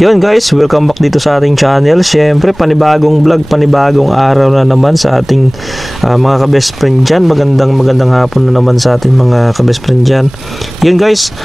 Yun guys, welcome back dito sa ating channel. Siyempre, panibagong vlog, panibagong araw na naman sa ating mga ka-best friend dyan. Magandang hapon na naman sa ating mga ka-best friend dyan. Yun guys,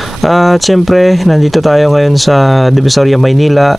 siyempre, nandito tayo ngayon sa Divisoria, Maynila.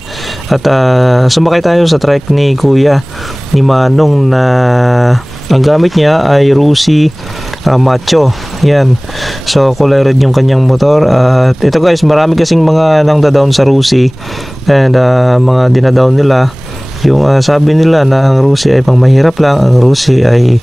At sumakay tayo sa trike ni Kuya, ni Manong, na ang gamit niya ay Rusi Macho. Yan. So, kulay red yung kanyang motor. At ito guys, marami kasing mga nang down sa Rusi. And mga dinadown nila. Yung sabi nila na ang Rusi ay pang mahirap lang. Ang Rusi ay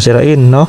sirain, no?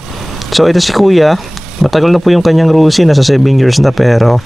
So, ito si Kuya. Matagal na po yung kanyang Rusi. Nasa 7 years na, pero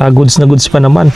goods na goods pa naman.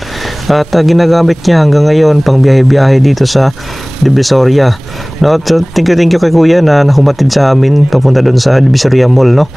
At ginagamit niya hanggang ngayon pang biyahe-biyahe dito sa Divisoria. No? So, thank you kay Kuya na humatid sa amin papunta doon sa Divisoria Mall, no?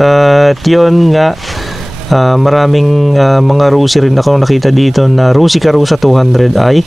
At yun nga, maraming mga Rusi rin ako nakita dito na Rusi Karusa 200i.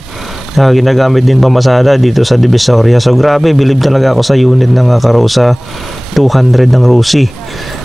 Ginagamit din pamasada dito sa Divisoria. So grabe, believe talaga ako sa unit ng Karusa 200 ng Rusi.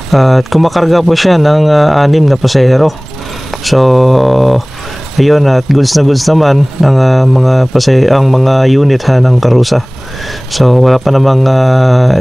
At kumakarga po siya ng 6 na pasahero. So ayun, at goods na goods naman ng ang mga unit ng Karusa. So wala pa namang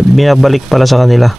binabalik pala sa kanila.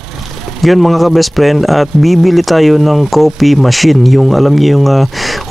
Yun mga ka-best friend, at bibili tayo ng coffee machine. Yung alam niyo yung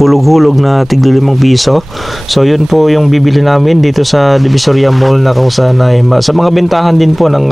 hulog-hulog na tigli 5 piso. So yun po yung bibili namin dito sa Divisoria Mall, na kung saan ay sa mga bentahan din po ng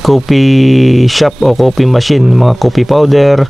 coffee shop o coffee machine, mga coffee powder,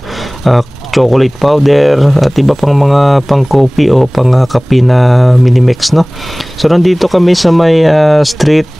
chocolate powder, at iba pang mga pang coffee o pang kape na Minimix, no? So nandito kami sa may street,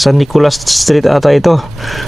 San Nicolas Street ata ito,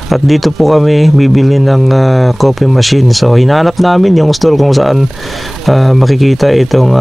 at dito po kami bibili ng coffee machine. So hinanap namin yung stall kung saan makikita itong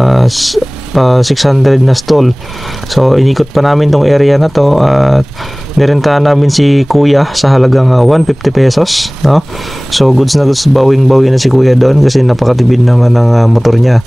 600 na stall. So inikot pa namin tong area na to, at nirentahan namin si Kuya sa halagang 150 pesos, no? So goods na goods, bawing-bawi na si Kuya doon kasi napakatibid naman ng motor niya.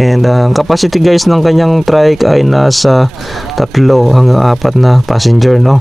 And ang capacity guys ng kanyang trike ay nasa 3 hanggang 4 na passenger, no?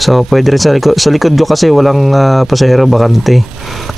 So pwede rin sa likod ko kasi walang pasahero, bakante.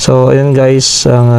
So ayun guys, ang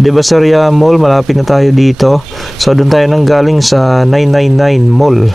Divisoria Mall, malapit na tayo dito. So doon tayo nang galing sa 999 Mall.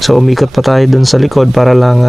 So umikot pa tayo doon sa likod para lang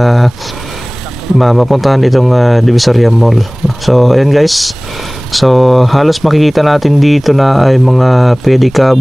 mapuntahan itong Divisoria Mall. So ayun guys, so halos makikita natin dito na ay mga pedicab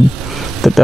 at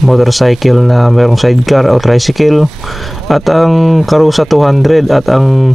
motorcycle na mayroong sidecar o tricycle, at ang Karusa 200 at ang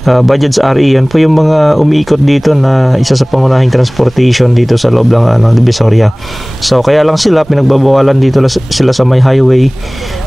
Bajaj RE. Yan po yung mga umiikot dito na isa sa pangunahing transportation dito sa loob ng Divisoria. So kaya lang sila pinagbabawalan dito sila sa may highway,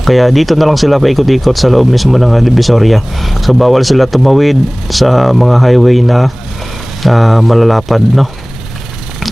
kaya dito na lang sila paikot-ikot sa loob mismo ng Divisoria. So bawal sila tumawid sa mga highway na malalapad, no?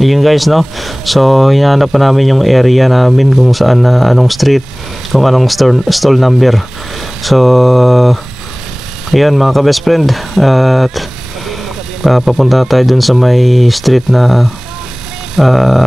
Yun guys, no? So hinahanap pa namin yung area namin kung saan anong street, kung anong stall number. So ayun mga ka-best friend, at papunta tayo dun sa may street na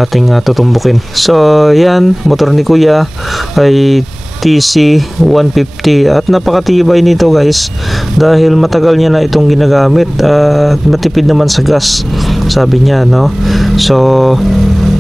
ating tutumbukin. So yan, motor ni Kuya ay TC 150, at napakatibay nito guys dahil matagal niya na itong ginagamit, at matipid naman sa gas, sabi niya, no? So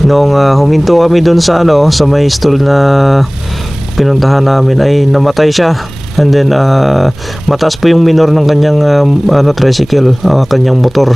nung huminto kami dun sa sa may stall na pinuntahan namin, ay namatay siya. And then mataas po yung minor ng kanyang tricycle, kanyang motor.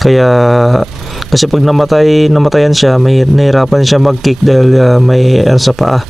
Kaya kasi pag namatayan siya, may nahirapan siya mag-kick dahil may sa paa,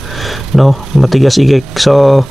no? Matigas igik. So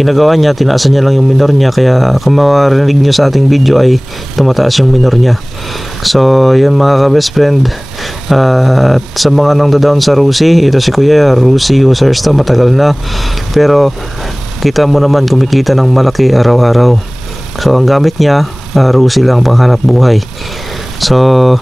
ginagawa niya, tinaasan niya lang yung minor niya, kaya kung marinig niyo sa ating video ay tumataas yung minor niya. So yun mga ka-best friend, sa mga nang down sa Rusi, ito si Kuya, Rusi users to, matagal na, pero kita mo naman kumikita ng malaki araw-araw. So ang gamit niya Rusi lang panghanap buhay. So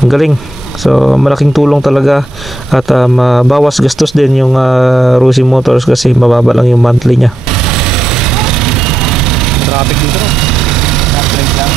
ang galing. So malaking tulong talaga, at mabawas gastos din yung Rusi Motors kasi mababa lang yung monthly niya. Traffic dito, no? Traffic lang.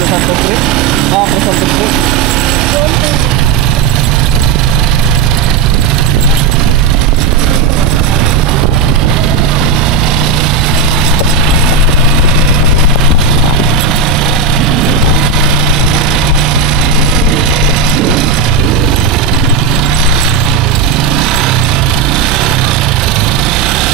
Los Santos Street. Los Santos Street.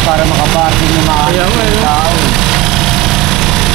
Para makaparking ng mga tao.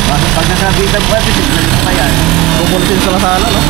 Bakit pag nasabitan pa, titignan pa yan. Pupuntin sa lasala, no?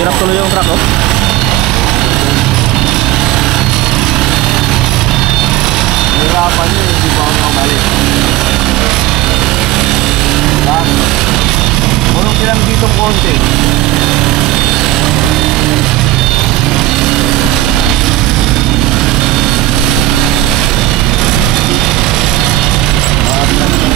Hirap tuloy yung truck, oh. Hirapan nyo, hindi pa ako nakabalik. Purong silang ditong konti.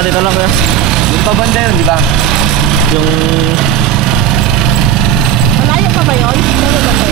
Dito lang kuya. Yung pabanda yun, di ba? Yung... Malayo pa ba yun?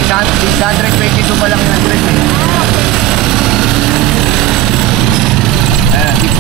622 pa lang yung address eh. Ah, okay.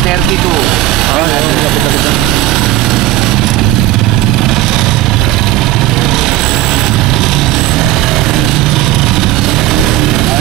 632. Lapit-lapit.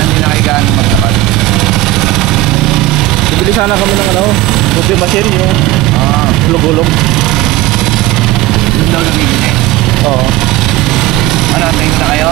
Hindi na kayo gaano magtapat. Bibili sana kami ng ano, coffee machine yung gulong-gulong. Doon daw nabibili. Oo. Ano, tayo na kayo?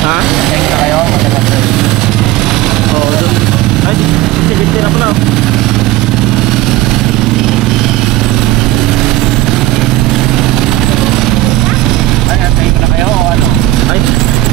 Ha? Tayo na kayo? Matapat na. Oo, doon. Ay, 70 na pala. Ay, tayo na kayo o ano? Ay,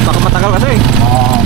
baka matagal kasi. Oo.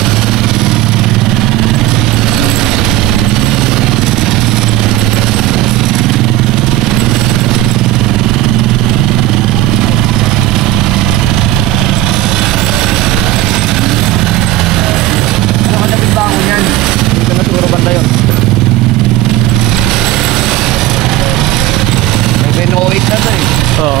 Oo.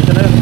Dito na yun.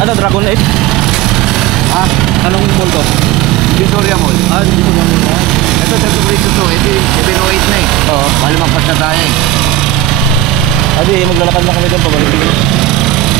Ano, Dragon 8? Ah, Anong mall to? Victoria Mall. Dito na mall na. Ito, sa Tubrito to. Ito, 708 na eh. Oo. Bali magpas na tayo eh. Adi, maglalakad lang kami doon pabalik.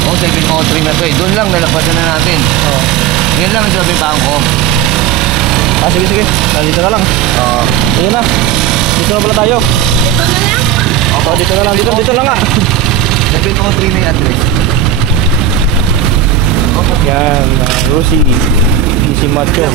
Oo, 703 na to eh. Doon lang, nalapasan na natin. Oo. Yan lang yung sabi pa ko. Sige, sige. Dito na lang. Oo. Ayun na. Dito na pala tayo. Ito na lang. Dito na lang. Dito na nga. 703 na yung address. Yan, Rosie. Easy Macho.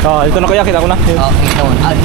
Ito na kuya, kita ko na. Okay, ito. Ay.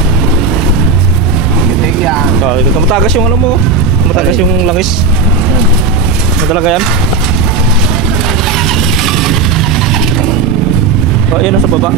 Ito yan. Ito matagas yung ano mo. Matagas yung langis. Ano talaga yan? Yan sa baba.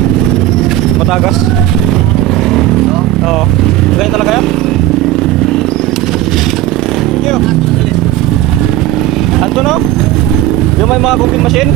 Matagas. Oo. Ganyan talaga yan? Ando no? Yung may mga coffee machine?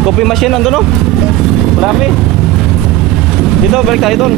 Coffee machine ando no? Marami. Dito, balik tayo doon.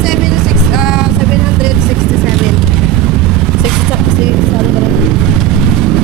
767.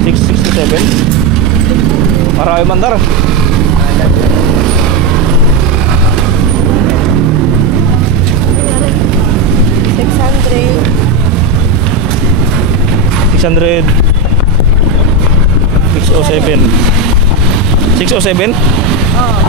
667. Marami mandar. 607. 607? Oh.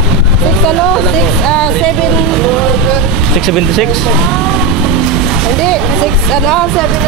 676? Hindi, 706?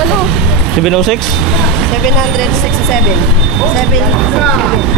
767. 767.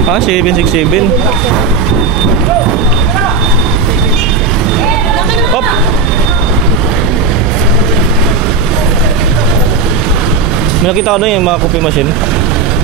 767. Hop! May nakita ko doon yung mga coffee machine.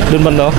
Doon banda.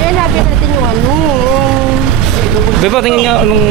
Yan, natin natin yung ano. Beba, tingin nga anong...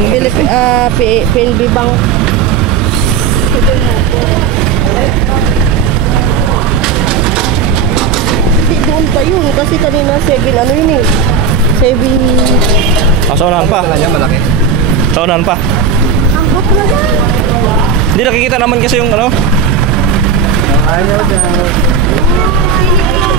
PNB Bank. Hindi doon pa yun. Kasi kanina 7 ano yun eh. 7... Sa unahan pa. Malaki. Sa unahan pa. Ang bot na yan. Hindi nakikita naman kasi yung ano. Ayaw daw.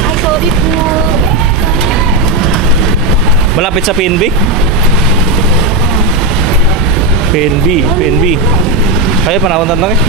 Ay, sorry po. Malapit sa PNB. PNB. Kaya panawantan lang eh.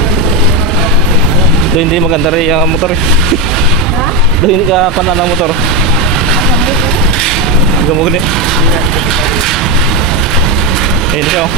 Doon hindi maganda rin yung motor eh. Ha? Doon hindi ka panan ng motor. Gamugin eh. Ayun siya oh.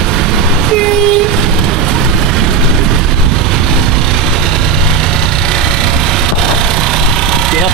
Tinap.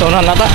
Taunahan nata.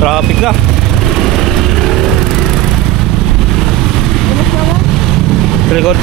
Traffic na. Record.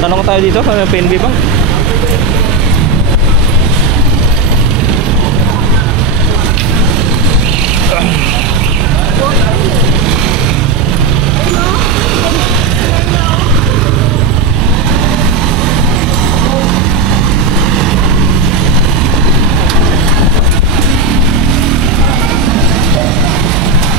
Tanong tayo dito sa PNB Bank.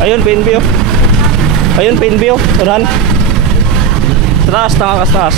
Ayun, PNB oh. Ayun, PNB oh. Unahan. Taas, taas.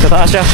Sa taas siya.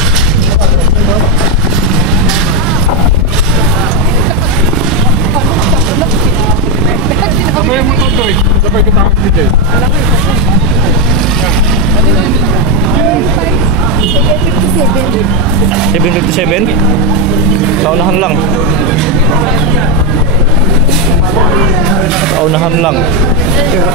Sabay mo ito, Toy. Sabay ko takot dito. 757. Sa unahan lang.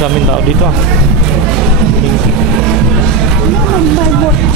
Daming tao dito ah.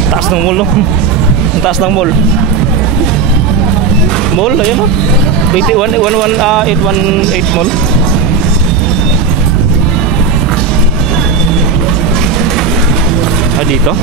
Taas ng mall no? Ang taas ng mall. Mall, ayun oh. 818 mall. Dito?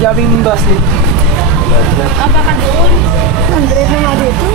Jabing bus eh. Baka doon. 100 na nga dito.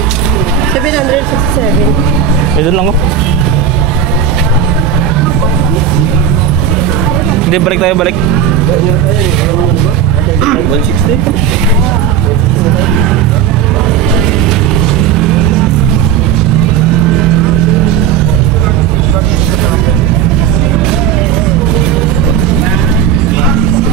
767. Doon lang oh. Hindi, balik tayo, balik. 160.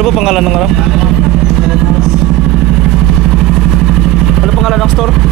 Ano ba pangalan ng ano? Ano pangalan ng store?